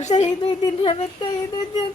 করছে এই 2 দিন হেবেতে এই 2 দিন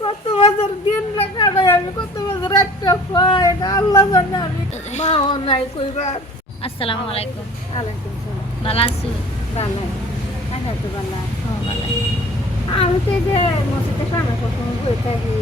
কত বছর দিন লাগাই আমি কত বছর একটা পাই না আল্লাহ জানে আমি মাও নাই কইবার। আসসালামু আলাইকুম। আলাইকুম সালাম। ভালো আছো? ভালো আচ্ছা তো ভালো ভালো। আমি তো এই যে মসজিদে খানা কখন বই থাকি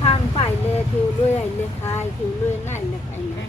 খান পাইলে কেউ লই আইলে খাই কেউ লই না আইলে খাই না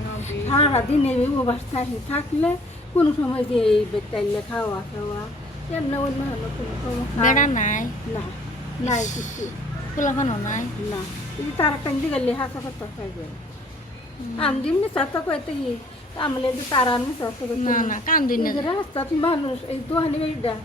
সারাদিন এই উপাস থাকি থাকলে কোনো সময় যে এই বেতাইলে খাওয়া খাওয়া এমনি অন্য হলো কোনো সময় বেড়া নাই, না নাই কিছু পোলাপানও নাই। না এই তারা কান্দি গেলে হাসা কথা খাইবে আমি দিমনি চাতা কইতে কি আমলে যে তারা আমি চাতা কইতে না না কান্দুই না। রাস্তাত মানুষ এই দোহানি বেড়া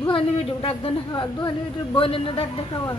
দুহানি বেড়ে ডাক দেন খাওয়া দুহানি বেড়ে বইনে ডাক দেখাওয়া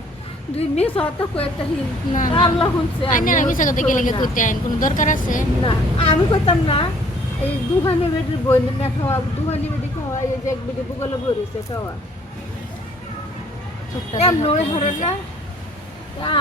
দুই মেয়ে চাতা কইতে হি না না আল্লাহ শুনছে আইনা আমি সাথে গেলে কইতে আইন কোন দরকার আছে? না আমি কইতাম না এই দুহানি বেড়ে বইনে না খাওয়া দুহানি বেড়ে খাওয়া এই যে এক বেড়ে বুগলে বইছে খাওয়া এম নয় হরে না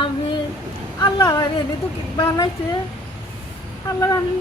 আমি আল্লাহ রে তো বানাইছে আল্লাহ আমি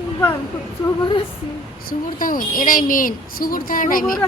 খুব সুবর আছি সুগুর থাকুন এটাই মেন, সুগুর থাকাটাই মেন।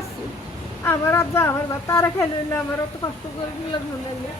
আমার আব্বা আমার বা তারা খাই লইলে আমার অত কষ্ট করে নিলাম না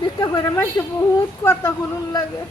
বিটা করে মাইছে বহুত কথা শুনুন লাগে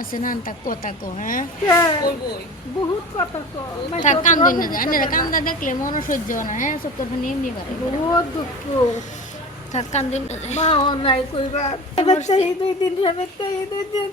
আছে না তা কথা কো। হ্যাঁ বহুত কথা তা কান্দুই না যায় আইনারা কান্দা দেখলে মন সহ্য হয় না। হ্যাঁ চক্কর পানি এমনি পারে বহুত দুঃখ থাক কান্দুই না যায়। মাও নাই কইবার হেবেতে এই 2 দিন হেবেতে এই 2 দিন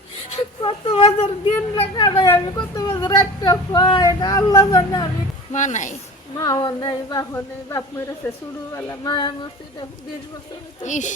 কত বছর দিন লাগাই আমি কত বছর একটা পাই না আল্লাহ জানে আমি মা নাই, মাও নাই বাপও নেই বাপ মেরেছে ছোটবেলা মায়া মরছে 20 বছর ইস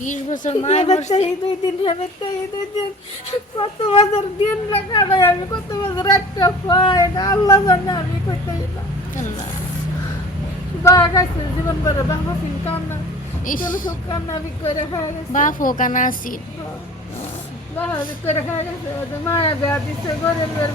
20 বছর মা হেবেতে এই 2 দিন হেবেতে এই 2 দিন কত বছর দিন লাগাই আমি কত বছর একটা পাই না আল্লাহ জানে আমি কইতেই না আল্লাহ বাঘ আছে জীবন ভরে বাবা সিং কান্না ইস চলো সব কান্না বি করে খাই গেছে বাপ হোক না আসি বাবা বি করে খাই গেছে ওদের মায়া বেয়া দিছে ঘরে বের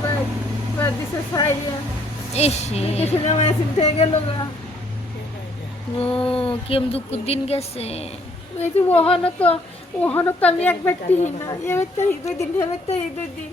বেয়া দিছে সাইয়া ইস কিছু না মায়া চিনতে গেল গা ও কেম দুঃখ দিন গেছে। এই যে ওহানো তো আমি এক ব্যক্তি না এ ব্যক্তি 2 দিন হে ব্যক্তি 2 দিন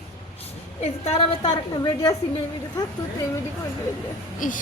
এই যে তারা তার একটা মিডিয়া সিনে মিডিয়া থাকতো তো এই মিডিয়া করে দিলে ইস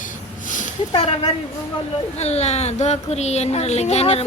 তারা বাড়ি বলো আল্লাহ দোয়া করি আনার লাগে আনার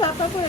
চাপা করে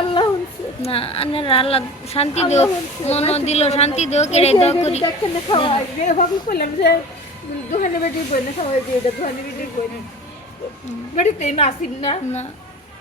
আল্লাহ শুনছে না আনার আল্লাহ শান্তি দেও মন দিল শান্তি দেও কেড়ে দোয়া করি। দেখেন খাওয়াই যে ভাবি কইলাম যে দোকানে বেটি বইনে খাওয়াই দিয়ে এটা দোকানে বেটি বইনে বেটিতে নাসিন না না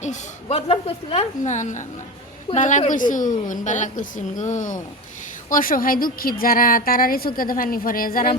ইস বদলাম কইছিলাম না না না বালা কইছুন গো অসহায় দুঃখিত যারা তারারে চোখে পানি পড়ে যারা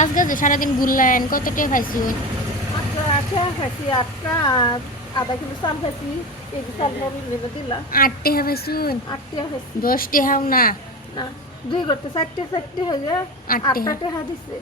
আজকে যে সারাদিন ঘুরলেন কত টাকা খাইছুন? আচ্ছা খাইছি 8টা আধা কিলো চাল খাইছি এই যে চাল নিয়ে দিলা 8 টাকা পাইছুন? 8টা খাইছি 10 টাকাও না না 2 করতে 4টে হয়ে যায় 8টা টাকা দিছে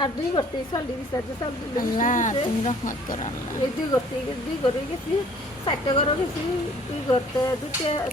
আর 2 করতে চাল দিছে যে চাল দিলে আল্লাহ তুমি রহমত করো আল্লাহ। এই 2 করে গেছি 4টে করে গেছি 2 করতে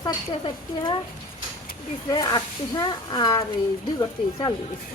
4টে দিছে 8টা আর এই 2 করতে চাল দিছে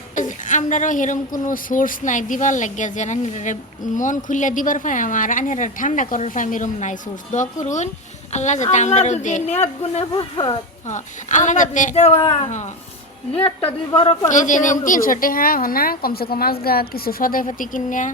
আমরাও এরকম কোনো সোর্স নাই দিবার লাগিয়া যে আনারা মন খুললে দিবার পাই আমার আনারা ঠান্ডা করার পাই এরকম নাই সোর্স দোয়া করুন আল্লাহ যাতে আমরাও দে নিয়ত গুনে বহুত হ্যাঁ আল্লাহ যাতে দেওয়া হ্যাঁ নিয়তটা দুই বড় করে এই যে 300 টাকা হনা কমসে কম আজগা কিছু সদাই পাতি কিনে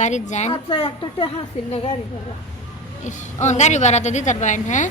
বাড়ির যান। আচ্ছা একটা টাকা ছিল না গাড়ি ভাড়া গাড়ি ভাড়া তো দিতে পারেন। হ্যাঁ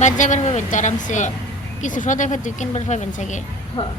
বাদ যাবার পাবেন তো আরামসে কিছু সদাই পাতি কিনবার পাবেন সাগে। হ্যাঁ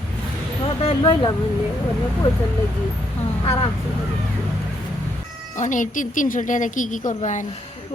সদাই লইলাম ওনে পয়সা লাগি আরামসে অনেক 300 টাকা কি করবেন?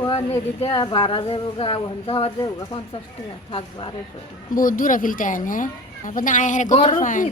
ওনে দিতে ভাড়া দেবো গা ওখান যাওয়া দেবো 50 টাকা থাকবো 250 টাকা বহুত দূরে ফেলতে আন। হ্যাঁ আপনার আয় হারে কত ফাইন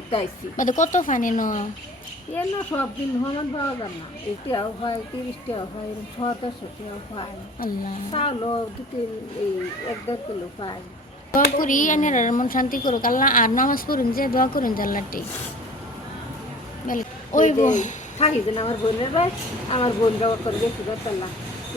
বাদে কত ফাইন এনো এনো সব দিন সমান পাওয়া যায় না 80টাও হয় 30টাও হয় 600-700টাও হয় আল্লাহ চাউলও 2-3 এই 1-1.5 কিলো পাই দোয়া করি আনের মন শান্তি করুক আল্লাহ আর নামাজ পড়ুন যে দোয়া করুন যে আল্লাহটি ওই থাকি যেন আমার বোনের ভাই আমার বোন ব্যবহার করে বেশি করতাম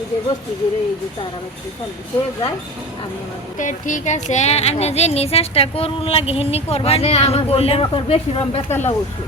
এই যে বস্তি ঘিরে এই যে তারা বাচ্চা চালবে সে যায় আমি আমার ঠিক আছে আপনি যে চেষ্টা করুন লাগে হেনি করবেন আমার বললে বেশি রম বেতালা উঠছে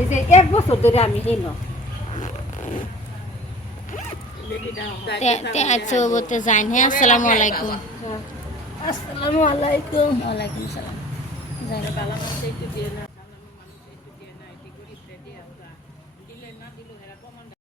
এই যে 1 বছর ধরে আমি হেন আচ্ছা বলতে যাইন। হ্যাঁ আসসালামু আলাইকুম। আসসালামু আলাইকুম। ওয়ালাইকুম সালাম।